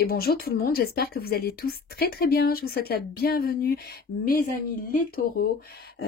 Et bonjour tout le monde, j'espère que vous allez tous très très bien. Je vous souhaite la bienvenue, mes amis les taureaux,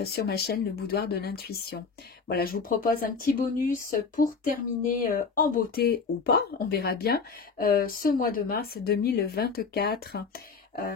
sur ma chaîne Le Boudoir de l'Intuition. Voilà, je vous propose un petit bonus pour terminer en beauté ou pas, on verra bien, ce mois de mars 2024.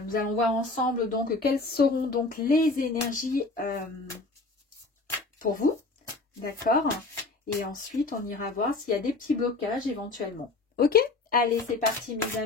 Nous allons voir ensemble donc quelles seront donc les énergies pour vous, d'accord? Et ensuite, on ira voir s'il y a des petits blocages éventuellement. Ok? Allez, c'est parti mes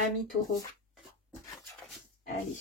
amis taureaux. Allez.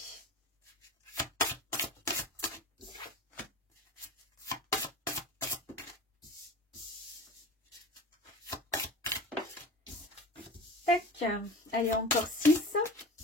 Tac. Allez, encore 6.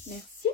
Merci.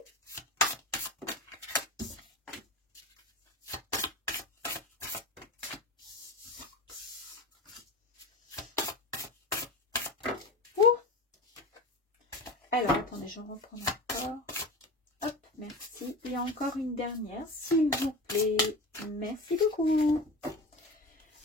Alors, attendez, je reprends encore. Hop, merci. Et encore une dernière, s'il vous plaît. Merci beaucoup.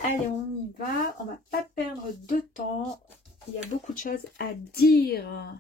Allez, on y va. On ne va pas perdre de temps. Il y a beaucoup de choses à dire.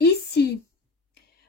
Ici,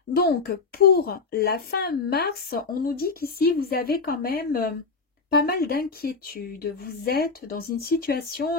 donc, pour la fin mars, on nous dit qu'ici, vous avez quand même pas mal d'inquiétudes. Vous êtes dans une situation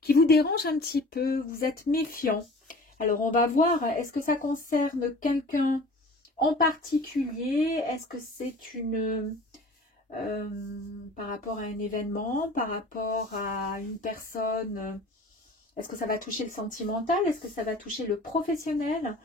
qui vous dérange un petit peu. Vous êtes méfiant. Alors, on va voir, est-ce que ça concerne quelqu'un en particulier? Est-ce que c'est une... par rapport à un événement, par rapport à une personne? Est-ce que ça va toucher le sentimental? Est-ce que ça va toucher le professionnel?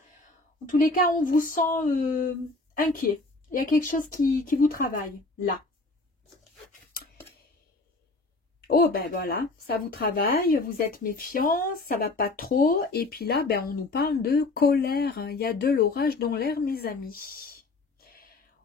En tous les cas, on vous sent inquiet. Il y a quelque chose qui vous travaille, là. Oh, ben voilà, ça vous travaille, vous êtes méfiant, ça va pas trop. Et puis là, ben, on nous parle de colère. Il y a de l'orage dans l'air, mes amis.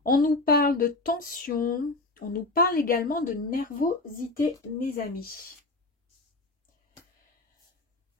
On nous parle de tension. On nous parle également de nervosité, mes amis.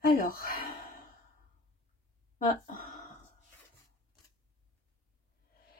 Alors. Ah.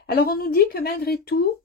Alors, on nous dit que malgré tout,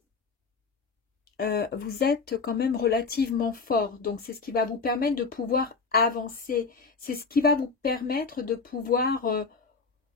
vous êtes quand même relativement fort. Donc, c'est ce qui va vous permettre de pouvoir avancer. C'est ce qui va vous permettre de pouvoir,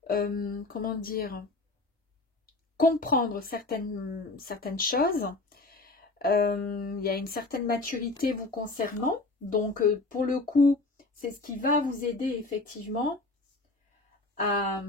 comment dire, comprendre certaines choses. Il y a une certaine maturité vous concernant. Donc, pour le coup, c'est ce qui va vous aider effectivement à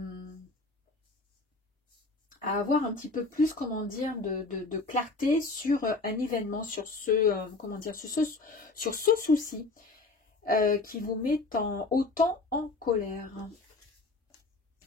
avoir un petit peu plus, comment dire, de clarté sur un événement, sur ce, comment dire, sur ce souci qui vous met autant en colère.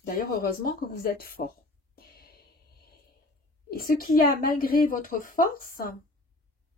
D'ailleurs, heureusement que vous êtes fort. Et ce qu'il y a, malgré votre force,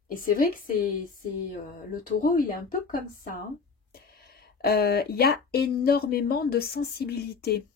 et c'est vrai que le taureau, il est un peu comme ça, hein, il y a énormément de sensibilité.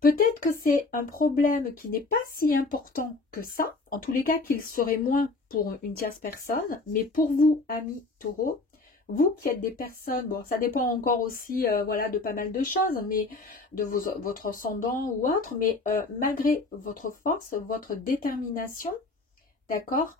Peut-être que c'est un problème qui n'est pas si important que ça, en tous les cas qu'il serait moins pour une tierce personne, mais pour vous, amis taureaux, vous qui êtes des personnes, bon ça dépend encore aussi voilà, de pas mal de choses, mais de votre ascendant ou autre, mais malgré votre force, votre détermination, d'accord,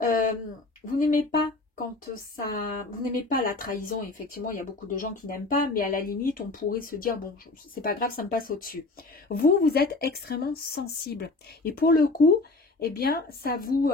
vous n'aimez pas vous n'aimez pas la trahison. Effectivement, il y a beaucoup de gens qui n'aiment pas, mais à la limite, on pourrait se dire, bon, c'est pas grave, ça me passe au-dessus. Vous êtes extrêmement sensible. Et pour le coup, eh bien, ça vous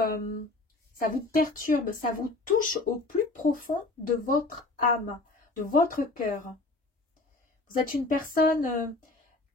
perturbe, ça vous touche au plus profond de votre âme, de votre cœur. Vous êtes une personne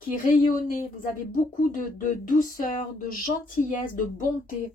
qui rayonnez, vous avez beaucoup de douceur, de gentillesse, de bonté.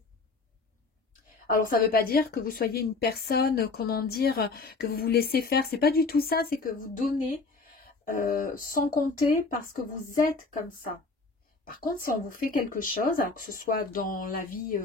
Alors, ça ne veut pas dire que vous soyez une personne, comment dire, que vous vous laissez faire. C'est pas du tout ça, c'est que vous donnez sans compter parce que vous êtes comme ça. Par contre, si on vous fait quelque chose, alors que ce soit dans la vie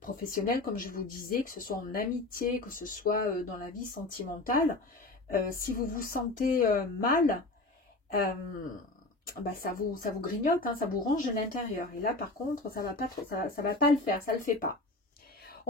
professionnelle, comme je vous disais, que ce soit en amitié, que ce soit dans la vie sentimentale, si vous vous sentez mal, bah, ça vous grignote, hein, ça vous range de l'intérieur. Et là, par contre, ça va pas trop, ça va pas le faire, ça le fait pas.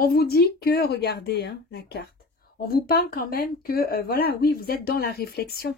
On vous dit que, regardez hein, la carte, on vous parle quand même que, voilà, oui, vous êtes dans la réflexion.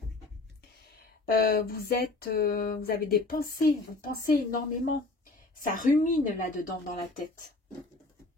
Vous avez des pensées, vous pensez énormément. Ça rumine là-dedans dans la tête. Il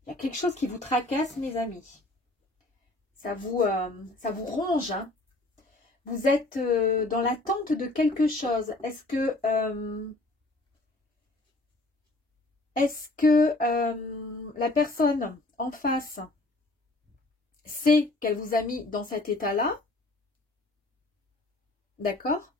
y a quelque chose qui vous tracasse, mes amis. Ça vous ronge. Hein. Vous êtes dans l'attente de quelque chose. Est-ce que... Est-ce que la personne en face sait qu'elle vous a mis dans cet état-là? D'accord?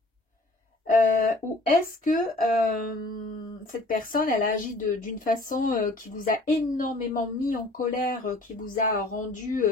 Ou est-ce que cette personne, elle a agi d'une façon qui vous a énormément mis en colère, qui vous a rendu,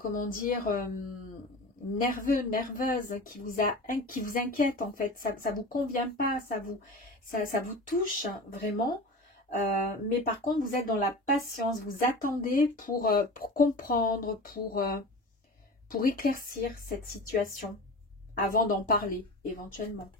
comment dire, nerveux, nerveuse, qui vous inquiète en fait, ça vous convient pas, ça vous touche vraiment, mais par contre vous êtes dans la patience, vous attendez pour comprendre, pour éclaircir cette situation avant d'en parler éventuellement.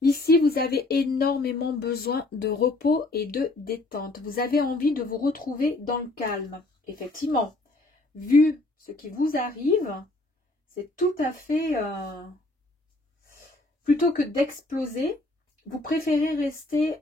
Ici, vous avez énormément besoin de repos et de détente. Vous avez envie de vous retrouver dans le calme. Effectivement, vu ce qui vous arrive, c'est tout à fait... plutôt que d'exploser, vous préférez rester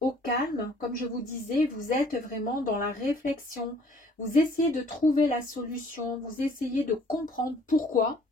au calme. Comme je vous disais, vous êtes vraiment dans la réflexion. Vous essayez de trouver la solution. Vous essayez de comprendre pourquoi.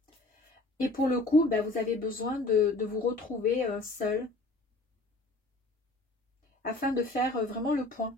Et pour le coup, ben, vous avez besoin de vous retrouver seul afin de faire vraiment le point.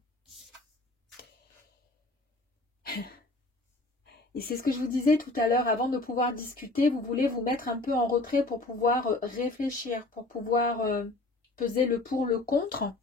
Et c'est ce que je vous disais tout à l'heure, avant de pouvoir discuter, vous voulez vous mettre un peu en retrait pour pouvoir réfléchir, pour pouvoir peser le pour, le contre.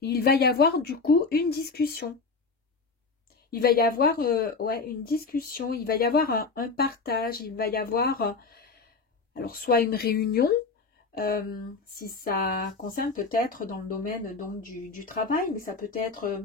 Et il va y avoir du coup une discussion. Il va y avoir ouais, une discussion, il va y avoir un partage, il va y avoir alors soit une réunion, si ça concerne peut-être dans le domaine donc, du travail, mais ça peut être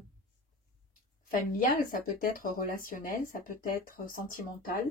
familial, ça peut être relationnel, ça peut être sentimental.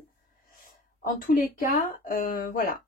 En tous les cas, voilà,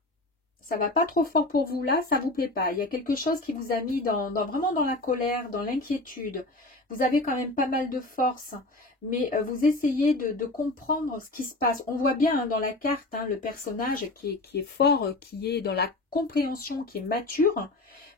ça va pas trop fort pour vous là, ça vous plaît pas. Il y a quelque chose qui vous a mis vraiment dans la colère, dans l'inquiétude. Vous avez quand même pas mal de force, mais vous essayez de comprendre ce qui se passe. On voit bien hein, dans la carte hein, le personnage qui est fort, qui est dans la compréhension, qui est mature,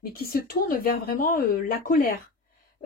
mais qui se tourne vers vraiment la colère,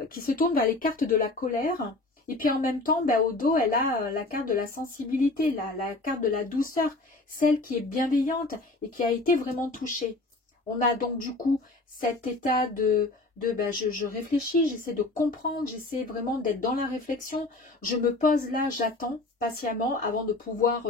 qui se tourne vers les cartes de la colère. Et puis en même temps, ben, au dos, elle a la carte de la sensibilité, la carte de la douceur, celle qui est bienveillante et qui a été vraiment touchée. On a donc du coup cet état de ben, je réfléchis, j'essaie de comprendre, j'essaie vraiment d'être dans la réflexion. Je me pose là, j'attends patiemment avant de pouvoir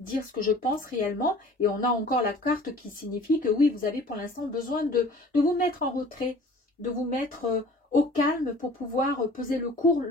dire ce que je pense réellement. Et on a encore la carte qui signifie que oui, vous avez pour l'instant besoin de vous mettre en retrait, de vous mettre au calme pour pouvoir peser le pour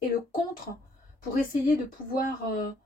et le contre, pour essayer de pouvoir,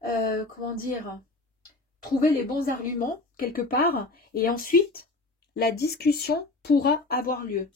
comment dire, trouver les bons arguments quelque part, et ensuite, la discussion pourra avoir lieu.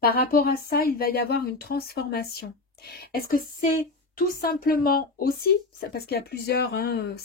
Par rapport à ça, il va y avoir une transformation. Est-ce que c'est tout simplement aussi, parce qu'il y a plusieurs, hein,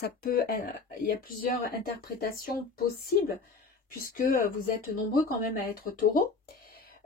il y a plusieurs interprétations possibles, puisque vous êtes nombreux quand même à être taureau.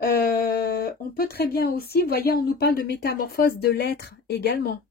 On peut très bien aussi, vous voyez, on nous parle de métamorphose de l'être également.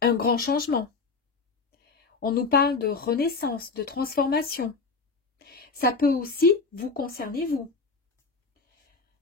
Un grand changement. On nous parle de renaissance, de transformation. Ça peut aussi vous concerner vous.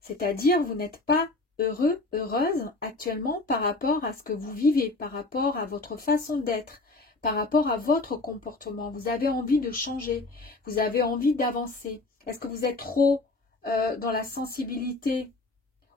C'est-à-dire, vous n'êtes pas heureux, heureuse actuellement par rapport à ce que vous vivez, par rapport à votre façon d'être, par rapport à votre comportement. Vous avez envie de changer, vous avez envie d'avancer. Est-ce que vous êtes trop dans la sensibilité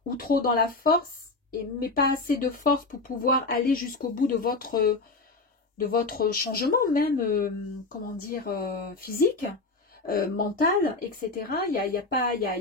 ou trop dans la force, mais pas assez de force pour pouvoir aller jusqu'au bout de votre changement même, comment dire, physique, mental, etc. Il y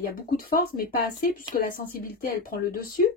a beaucoup de force, mais pas assez, puisque la sensibilité, elle prend le dessus.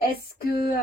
Est-ce que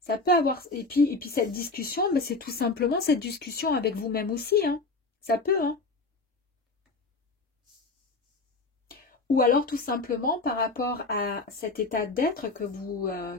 ça peut avoir... Et puis cette discussion, mais c'est tout simplement cette discussion avec vous-même aussi. Hein. Ça peut, hein. Ou alors tout simplement par rapport à cet état d'être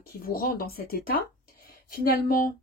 qui vous rend dans cet état, finalement,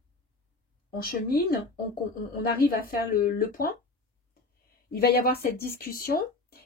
on chemine, on arrive à faire le point. Il va y avoir cette discussion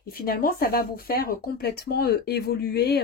et finalement, ça va vous faire complètement évoluer.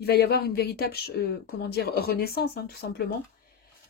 Il va y avoir une véritable, comment dire, renaissance, hein, tout simplement.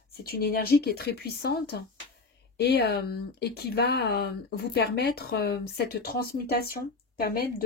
C'est une énergie qui est très puissante et qui va vous permettre cette transmutation, permettre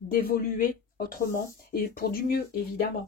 d'évoluer autrement et pour du mieux, évidemment.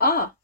Ah,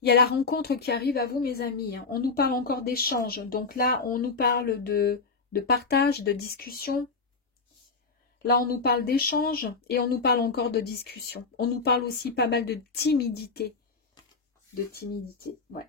il y a la rencontre qui arrive à vous, mes amis. On nous parle encore d'échange. Donc là, on nous parle de de partage, de discussion. Là, on nous parle d'échange et on nous parle encore de discussion. On nous parle aussi pas mal de timidité. De timidité, ouais.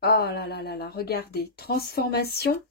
Oh là là là là, regardez. Transformation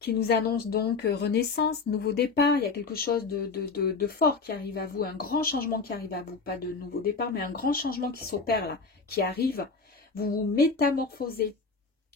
qui nous annonce donc renaissance, nouveau départ. Il y a quelque chose de fort qui arrive à vous, un grand changement qui arrive à vous. Pas de nouveau départ, mais un grand changement qui s'opère là, qui arrive. Vous vous métamorphosez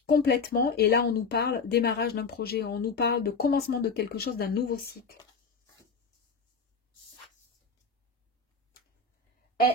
complètement. Et là, on nous parle démarrage d'un projet, on nous parle de commencement de quelque chose, d'un nouveau cycle.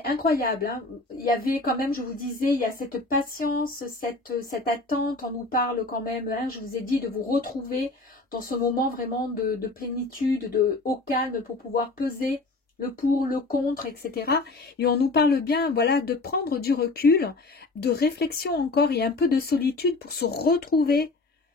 Incroyable, hein. Il y avait quand même, je vous disais, il y a cette patience, cette attente, on nous parle quand même, hein, je vous ai dit de vous retrouver dans ce moment vraiment de plénitude, au calme pour pouvoir peser le pour, le contre, etc. Et on nous parle bien, voilà, de prendre du recul, de réflexion encore et un peu de solitude pour se retrouver.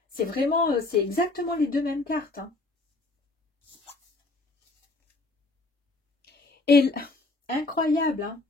C'est vraiment, c'est exactement les deux mêmes cartes, hein. Et incroyable, hein.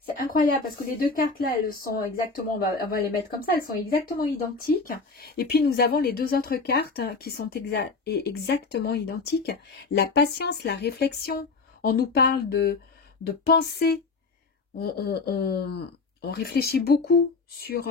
C'est incroyable parce que les deux cartes là, elles sont exactement, on va les mettre comme ça, elles sont exactement identiques. Et puis nous avons les deux autres cartes qui sont exactement identiques. La patience, la réflexion, on nous parle de penser, on réfléchit beaucoup sur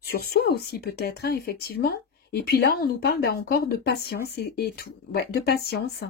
soi aussi peut-être, hein, effectivement. Et puis là, on nous parle encore de patience et tout, ouais, de patience.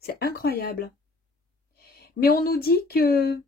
C'est incroyable. Mais on nous dit que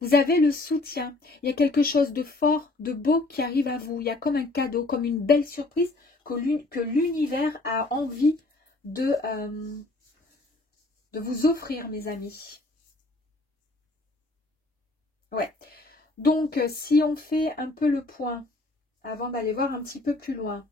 vous avez le soutien. Il y a quelque chose de fort, de beau qui arrive à vous. Il y a comme un cadeau, comme une belle surprise que l'univers a envie de vous offrir, mes amis. Ouais. Donc, si on fait un peu le point, avant d'aller voir un petit peu plus loin,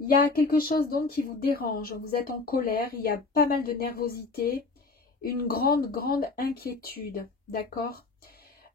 il y a quelque chose donc qui vous dérange. Vous êtes en colère, il y a pas mal de nervosité, une grande inquiétude, d'accord ?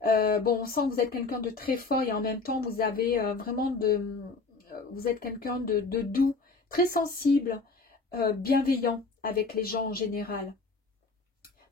Bon, on sent que vous êtes quelqu'un de très fort et en même temps, vous avez vraiment vous êtes quelqu'un de doux, très sensible, bienveillant avec les gens en général.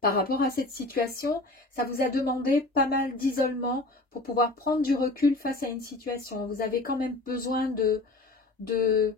Par rapport à cette situation, ça vous a demandé pas mal d'isolement pour pouvoir prendre du recul face à une situation. Vous avez quand même besoin de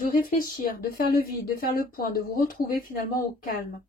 réfléchir, de faire le vide, de faire le point, de vous retrouver finalement au calme.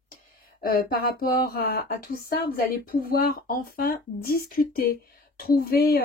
Par rapport à tout ça, vous allez pouvoir enfin discuter, trouver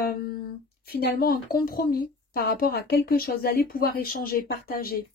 finalement un compromis par rapport à quelque chose. Vous allez pouvoir échanger, partager.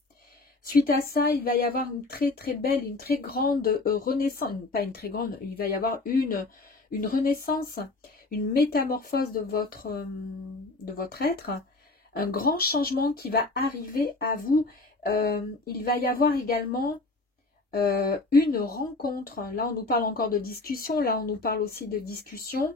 Suite à ça, il va y avoir une très belle, une très grande renaissance, pas une très grande, il va y avoir une renaissance, une métamorphose de votre être, un grand changement qui va arriver à vous. Il va y avoir également une rencontre. Là, on nous parle encore de discussion. Là, on nous parle aussi de discussion.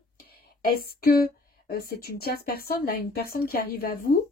Est-ce que c'est une tierce personne, là, une personne qui arrive à vous?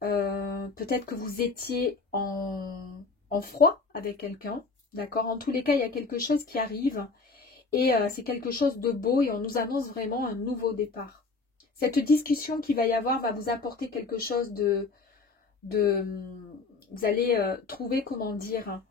Peut-être que vous étiez en froid avec quelqu'un. D'accord? En tous les cas, il y a quelque chose qui arrive. Et c'est quelque chose de beau et on nous annonce vraiment un nouveau départ. Cette discussion qu'il va y avoir va vous apporter quelque chose vous allez trouver, comment dire,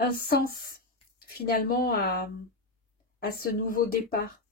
un sens finalement à ce nouveau départ,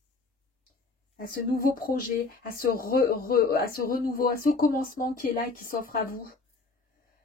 à ce nouveau projet, à ce renouveau, à ce commencement qui est là et qui s'offre à vous.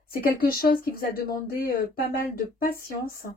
C'est quelque chose qui vous a demandé pas mal de patience,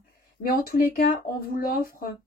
mais en tous les cas, on vous l'offre.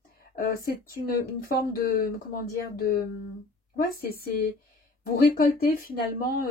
C'est une forme de, comment dire, ouais, vous récoltez finalement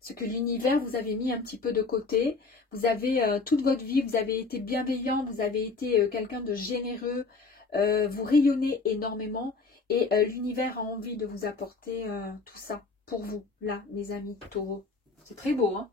ce que l'univers vous avait mis un petit peu de côté. Vous avez, toute votre vie, vous avez été bienveillant, vous avez été quelqu'un de généreux, vous rayonnez énormément et l'univers a envie de vous apporter tout ça pour vous, là, mes amis taureaux. C'est très beau, hein?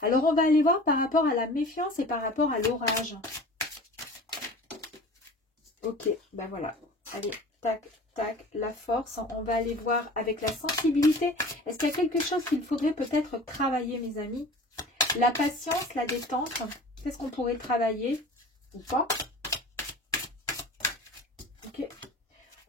Alors, on va aller voir par rapport à la méfiance et par rapport à l'orage. Ok, ben voilà. Allez, tac, tac, la force. On va aller voir avec la sensibilité. Est-ce qu'il y a quelque chose qu'il faudrait peut-être travailler, mes amis? La patience, la détente. Qu'est-ce qu'on pourrait travailler ou pas? Ok.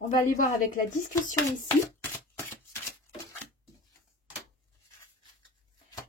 On va aller voir avec la discussion ici.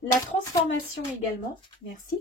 La transformation également. Merci.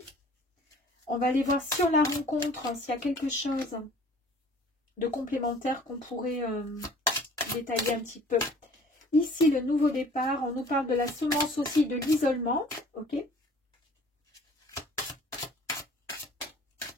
On va aller voir sur la rencontre, s'il y a quelque chose de complémentaires qu'on pourrait détailler un petit peu. Ici, le nouveau départ, on nous parle de la semence aussi, de l'isolement. Ok.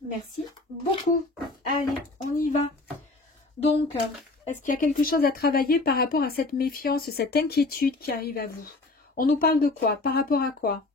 Merci beaucoup. Allez, on y va. Donc, est-ce qu'il y a quelque chose à travailler par rapport à cette méfiance, cette inquiétude qui arrive à vous? On nous parle de quoi? Par rapport à quoi?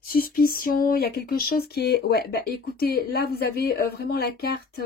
Suspicion, il y a quelque chose qui est... Ouais, bah écoutez, là, vous avez vraiment la carte...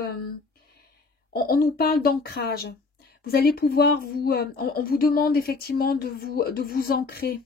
on nous parle d'ancrage. Vous allez pouvoir vous... on vous demande effectivement de vous ancrer,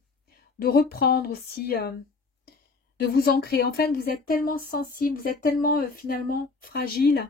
de reprendre aussi... de vous ancrer. En fait, vous êtes tellement sensible, vous êtes tellement finalement fragile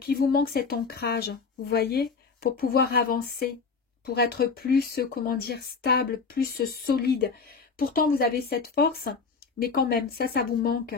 qu'il vous manque cet ancrage, vous voyez, pour pouvoir avancer, pour être plus, comment dire, stable, plus solide. Pourtant, vous avez cette force, mais quand même, ça vous manque.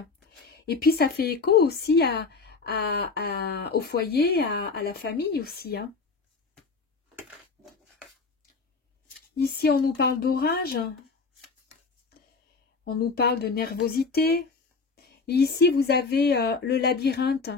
Et puis, ça fait écho aussi au foyer, à la famille aussi. Hein. Ici, on nous parle d'orage. On nous parle de nervosité. Et ici, vous avez le labyrinthe.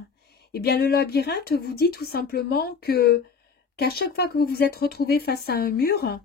Eh bien, le labyrinthe vous dit tout simplement qu'à chaque fois que vous vous êtes retrouvé face à un mur,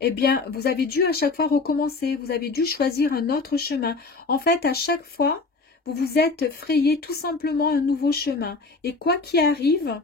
eh bien, vous avez dû à chaque fois recommencer. Vous avez dû choisir un autre chemin. En fait, à chaque fois, vous vous êtes frayé tout simplement un nouveau chemin. Et quoi qu'il arrive,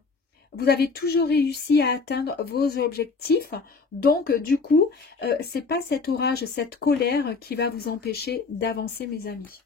vous avez toujours réussi à atteindre vos objectifs. Donc, du coup, ce n'est pas cet orage, cette colère qui va vous empêcher d'avancer, mes amis.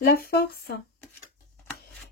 La force.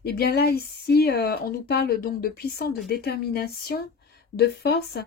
Et bien là, ici, on nous parle donc de puissance, de détermination, de force.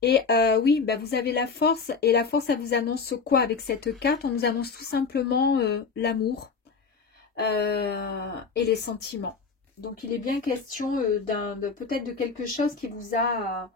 Et oui, ben vous avez la force. Et la force, ça vous annonce quoi avec cette carte? On nous annonce tout simplement l'amour et les sentiments. Donc, il est bien question peut-être de quelque chose qui vous a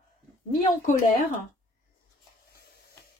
mis en colère.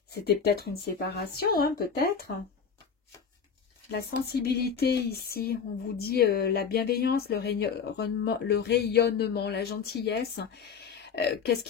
C'était peut-être une séparation, hein, peut-être. La sensibilité ici, on vous dit la bienveillance, le rayonnement, la gentillesse. Qu'est-ce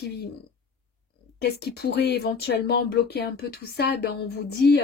qui pourrait éventuellement bloquer un peu tout ça? Ben, on vous dit,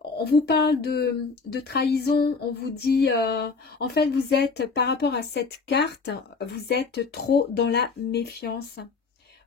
on vous parle de trahison, on vous dit, en fait vous êtes, par rapport à cette carte, vous êtes trop dans la méfiance.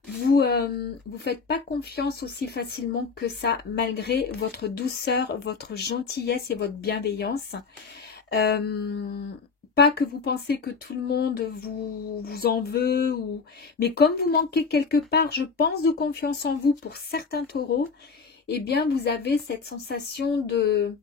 Vous faites pas confiance aussi facilement que ça, malgré votre douceur, votre gentillesse et votre bienveillance. Pas que vous pensez que tout le monde vous en veut, mais comme vous manquez quelque part, je pense, de confiance en vous pour certains taureaux, eh bien vous avez cette sensation de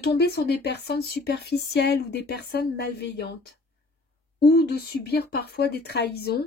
tomber sur des personnes superficielles ou des personnes malveillantes, ou de subir parfois des trahisons.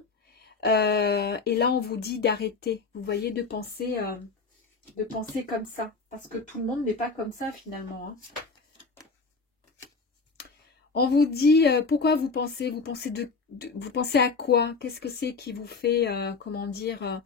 Et là, on vous dit d'arrêter, vous voyez, de penser comme ça. Parce que tout le monde n'est pas comme ça, finalement. Hein. On vous dit, pourquoi vous pensez? Vous pensez à quoi? Qu'est-ce que c'est qui vous fait, comment dire,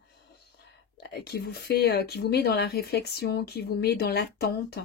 qui vous met dans la réflexion, qui vous met dans l'attente?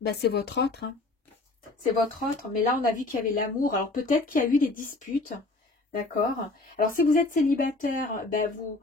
Ben, c'est votre autre. Hein. C'est votre autre. Mais là, on a vu qu'il y avait l'amour. Alors, peut-être qu'il y a eu des disputes. D'accord. Alors, si vous êtes célibataire, ben vous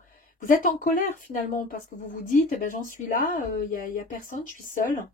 êtes en colère finalement parce que vous vous dites, ben, j'en suis là, il n'y a personne, je suis seule.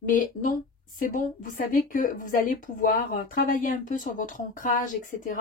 Mais non, c'est bon. Vous savez que vous allez pouvoir travailler un peu sur votre ancrage, etc.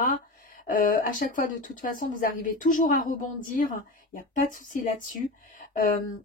À chaque fois, de toute façon, vous arrivez toujours à rebondir. Il n'y a pas de souci là-dessus.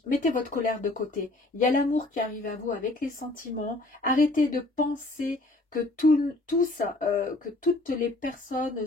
Mettez votre colère de côté. Il y a l'amour qui arrive à vous avec les sentiments. Arrêtez de penser que que toutes les personnes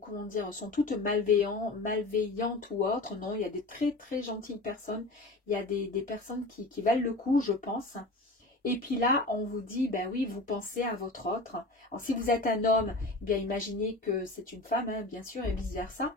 comment dire, sont toutes malveillantes ou autres. Non, il y a des très très gentilles personnes. Il y a des personnes qui valent le coup, je pense. Et puis là, on vous dit, ben oui, vous pensez à votre autre. Alors si vous êtes un homme, eh bien imaginez que c'est une femme, hein, bien sûr, et vice-versa.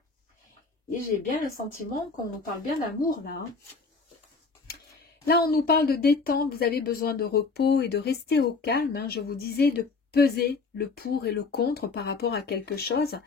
Et j'ai bien le sentiment qu'on nous parle bien d'amour, là. Hein. Là, on nous parle de détente, vous avez besoin de repos et de rester au calme. Hein. Je vous disais de peser le pour et le contre par rapport à quelque chose.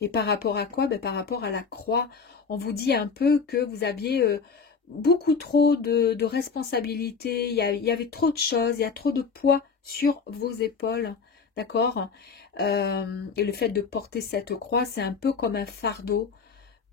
Et par rapport à quoi? Ben, par rapport à la croix. On vous dit un peu que vous aviez beaucoup trop de responsabilités, il y avait trop de choses, il y a trop de poids sur vos épaules. D'accord? Et le fait de porter cette croix, c'est un peu comme un fardeau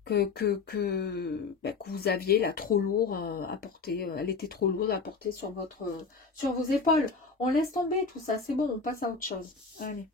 que vous aviez là trop lourd à porter, elle était trop lourde à porter sur vos épaules. On laisse tomber tout ça, c'est bon, on passe à autre chose. Allez.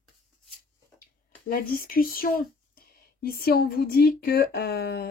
la discussion. Ici, on vous dit que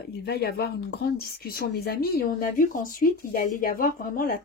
il va y avoir une grande discussion, mes amis. Et on a vu qu'ensuite, il allait y avoir vraiment la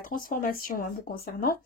transformation vous concernant.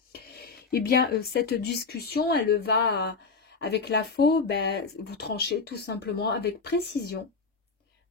Eh bien, cette discussion, elle va, avec la faux, vous tranchez tout simplement avec précision.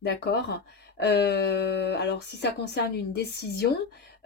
D'accord. Alors, si ça concerne une décision,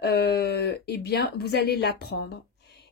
eh bien, vous allez la prendre.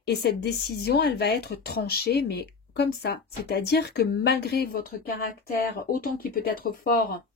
Et cette décision, elle va être tranchée, mais comme ça. C'est-à-dire que malgré votre caractère, autant qu'il peut être fort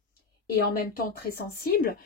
et en même temps très sensible,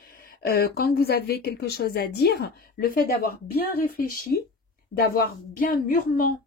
quand vous avez quelque chose à dire, le fait d'avoir bien réfléchi, d'avoir bien mûrement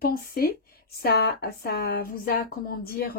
pensé, ça vous a, comment dire,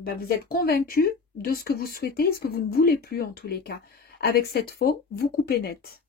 vous êtes convaincu de ce que vous souhaitez et ce que vous ne voulez plus en tous les cas. Avec cette faux, vous coupez net.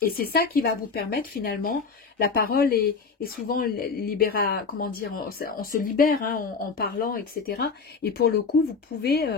Et c'est ça qui va vous permettre finalement, la parole est souvent libérée, comment dire, on se libère en parlant, etc. Et pour le coup, vous pouvez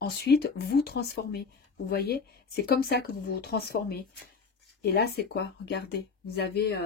ensuite vous transformer. Vous voyez, c'est comme ça que vous vous transformez. Et là, c'est quoi? Regardez, vous avez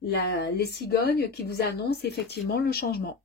les cigognes qui vous annoncent effectivement le changement.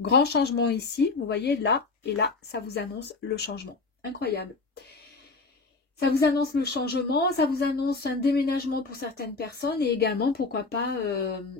Grand changement ici, vous voyez, là et là, ça vous annonce le changement. Incroyable. Ça vous annonce le changement, ça vous annonce un déménagement pour certaines personnes et également, pourquoi pas,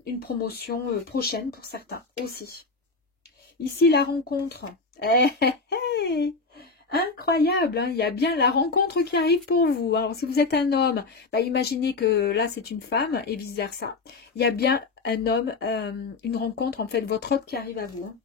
une promotion prochaine pour certains aussi. Ici, la rencontre. Incroyable, hein, il y a bien la rencontre qui arrive pour vous. Alors, si vous êtes un homme, imaginez que là, c'est une femme et vice-versa. Il y a bien un homme, une rencontre, en fait, votre hôte qui arrive à vous. Hein.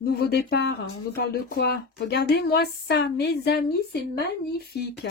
Nouveau départ, on nous parle de quoi? Regardez-moi ça, mes amis, c'est magnifique.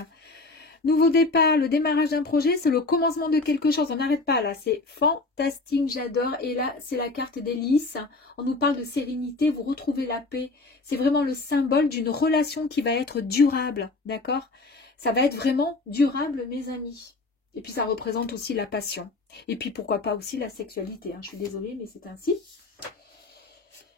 Nouveau départ, le démarrage d'un projet, c'est le commencement de quelque chose. On n'arrête pas là, c'est fantastique, j'adore. Et là, c'est la carte des lys. On nous parle de sérénité, vous retrouvez la paix. C'est vraiment le symbole d'une relation qui va être durable, d'accord? Ça va être vraiment durable, mes amis. Et puis, ça représente aussi la passion. Et puis, pourquoi pas aussi la sexualité. Hein. Je suis désolée, mais c'est ainsi.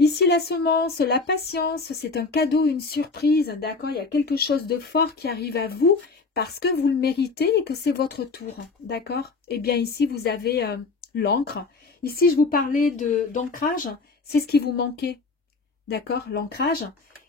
Ici, la semence, la patience, c'est un cadeau, une surprise, d'accord? Il y a quelque chose de fort qui arrive à vous parce que vous le méritez et que c'est votre tour, d'accord? Eh bien, ici, vous avez l'encre. Ici, je vous parlais d'ancrage, c'est ce qui vous manquait, d'accord? L'ancrage,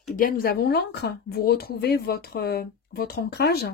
eh bien, nous avons l'encre. Vous retrouvez votre ancrage.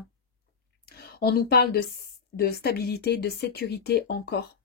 On nous parle de stabilité, de sécurité encore.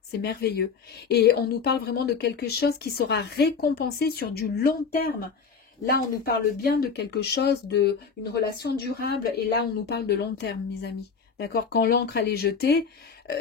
C'est merveilleux. Et on nous parle vraiment de quelque chose qui sera récompensé sur du long terme. Là, on nous parle bien de quelque chose, une relation durable. Et là, on nous parle de long terme, mes amis. D'accord? Quand l'encre, elle est jetée,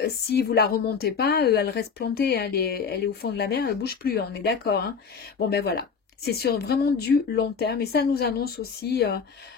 si vous la remontez pas, elle reste plantée. Elle est au fond de la mer, elle ne bouge plus. On est d'accord. Hein? Bon, ben voilà. C'est sur vraiment du long terme. Et ça nous annonce aussi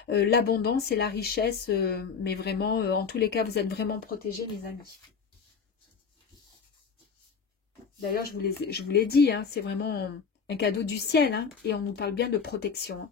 l'abondance et la richesse. Mais vraiment, en tous les cas, vous êtes vraiment protégés, mes amis. D'ailleurs, je vous l'ai dit, hein, c'est vraiment un cadeau du ciel. Hein, et on nous parle bien de protection. Hein.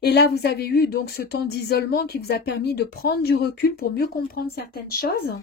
Et là, vous avez eu donc ce temps d'isolement qui vous a permis de prendre du recul pour mieux comprendre certaines choses.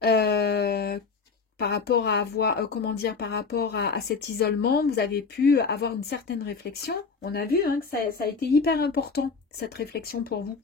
Par rapport à par rapport à cet isolement, vous avez pu avoir une certaine réflexion. On a vu hein, que ça a été hyper important, cette réflexion pour vous.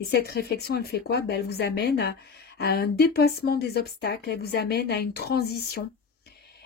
Et cette réflexion, elle fait quoi? Elle vous amène à un dépassement des obstacles, elle vous amène à une transition.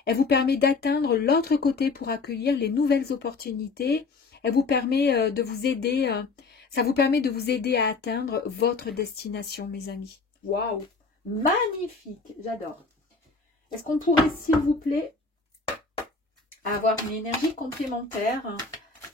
Elle vous permet d'atteindre l'autre côté pour accueillir les nouvelles opportunités. Elle vous permet de vous aider, ça vous permet de vous aider à atteindre votre destination, mes amis. Waouh! Magnifique! J'adore. Est-ce qu'on pourrait, s'il vous plaît, avoir une énergie complémentaire,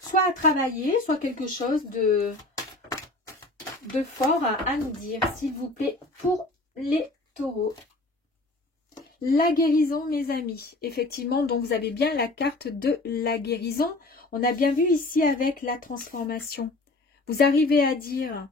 soit à travailler, soit quelque chose de fort à nous dire, s'il vous plaît, pour les taureaux. La guérison, mes amis. Effectivement, donc vous avez bien la carte de la guérison. On a bien vu ici avec la transformation. Vous arrivez à dire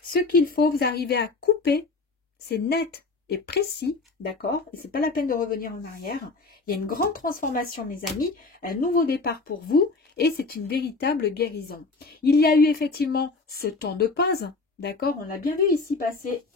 ce qu'il faut, vous arrivez à couper. C'est net et précis, d'accord? Et c'est pas la peine de revenir en arrière. Il y a une grande transformation, mes amis. Un nouveau départ pour vous. Et c'est une véritable guérison. Il y a eu effectivement ce temps de pause. D'accord? On l'a bien vu ici passer,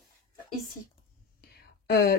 ici.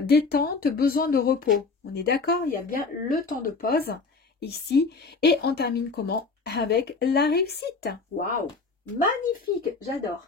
Détente, besoin de repos. On est d'accord? Il y a bien le temps de pause, ici. Et on termine comment? Avec la réussite. Waouh! Magnifique! J'adore.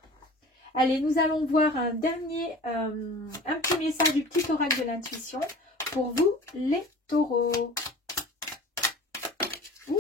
Allez, nous allons voir un petit message du petit oracle de l'intuition pour vous, les taureaux. Ouh,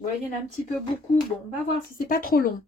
ouais, il y en a un petit peu beaucoup. Bon, on va voir si c'est pas trop long.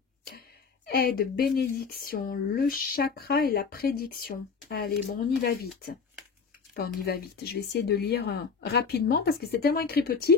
Aide, bénédiction, le chakra et la prédiction. Allez, bon, on y va vite. Enfin, on y va vite. Je vais essayer de lire rapidement parce que c'est tellement écrit petit.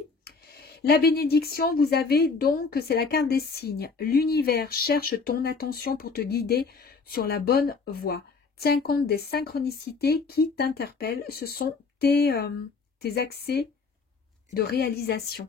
La bénédiction, vous avez donc, c'est la carte des signes. L'univers cherche ton attention pour te guider sur la bonne voie. Tiens compte des synchronicités qui t'interpellent. Ce sont tes accès de réalisation.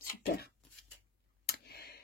Super.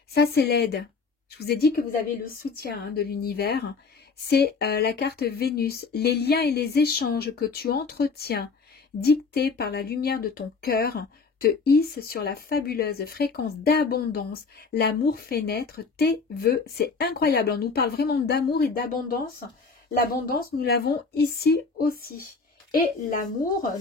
Ça, c'est l'aide. Je vous ai dit que vous avez le soutien de l'univers. C'est la carte Vénus. Les liens et les échanges que tu entretiens, dictés par la lumière de ton cœur, te hissent sur la fabuleuse fréquence d'abondance. L'amour fait naître tes vœux. C'est incroyable. On nous parle vraiment d'amour et d'abondance. L'abondance, nous l'avons ici aussi. Et l'amour,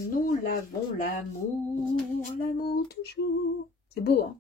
nous l'avons. L'amour toujours. C'est beau, hein?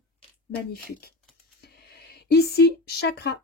Magnifique. Ici, chakra.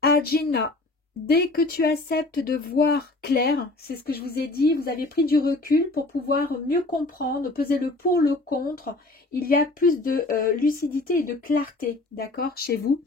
Ajna. Dès que tu acceptes de voir clair, c'est ce que je vous ai dit, vous avez pris du recul pour pouvoir mieux comprendre, peser le pour, le contre. Il y a plus de lucidité et de clarté, d'accord, chez vous.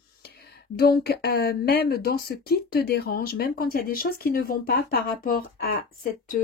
Donc, même dans ce qui te dérange, même quand il y a des choses qui ne vont pas par rapport à cette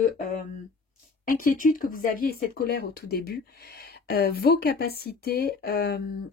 inquiétude que vous aviez et cette colère au tout début, vos capacités,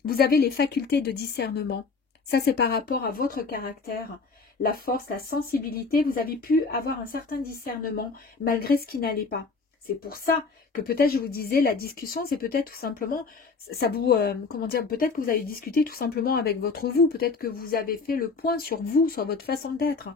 vous avez les facultés de discernement. Ça, c'est par rapport à votre caractère. La force, la sensibilité, vous avez pu avoir un certain discernement malgré ce qui n'allait pas. C'est pour ça que peut-être je vous disais, la discussion, c'est peut-être tout simplement, ça vous, comment dire, peut-être que vous avez discuté tout simplement avec votre vous, peut-être que vous avez fait le point sur vous, sur votre façon d'être,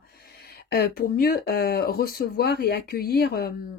pour mieux recevoir et accueillir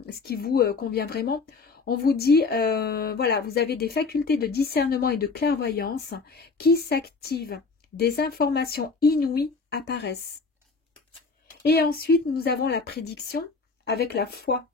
ce qui vous convient vraiment. On vous dit, voilà, vous avez des facultés de discernement et de clairvoyance qui s'activent. Des informations inouïes apparaissent. Et ensuite, nous avons la prédiction avec la foi.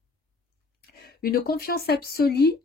Une confiance absolue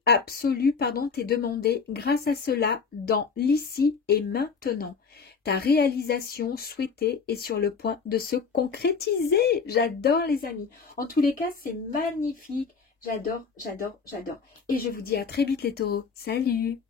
t'est demandée grâce à cela dans l'ici et maintenant. Ta réalisation souhaitée est sur le point de se concrétiser. J'adore les amis. En tous les cas, c'est magnifique. J'adore, j'adore, j'adore. Et je vous dis à très vite les taureaux. Salut!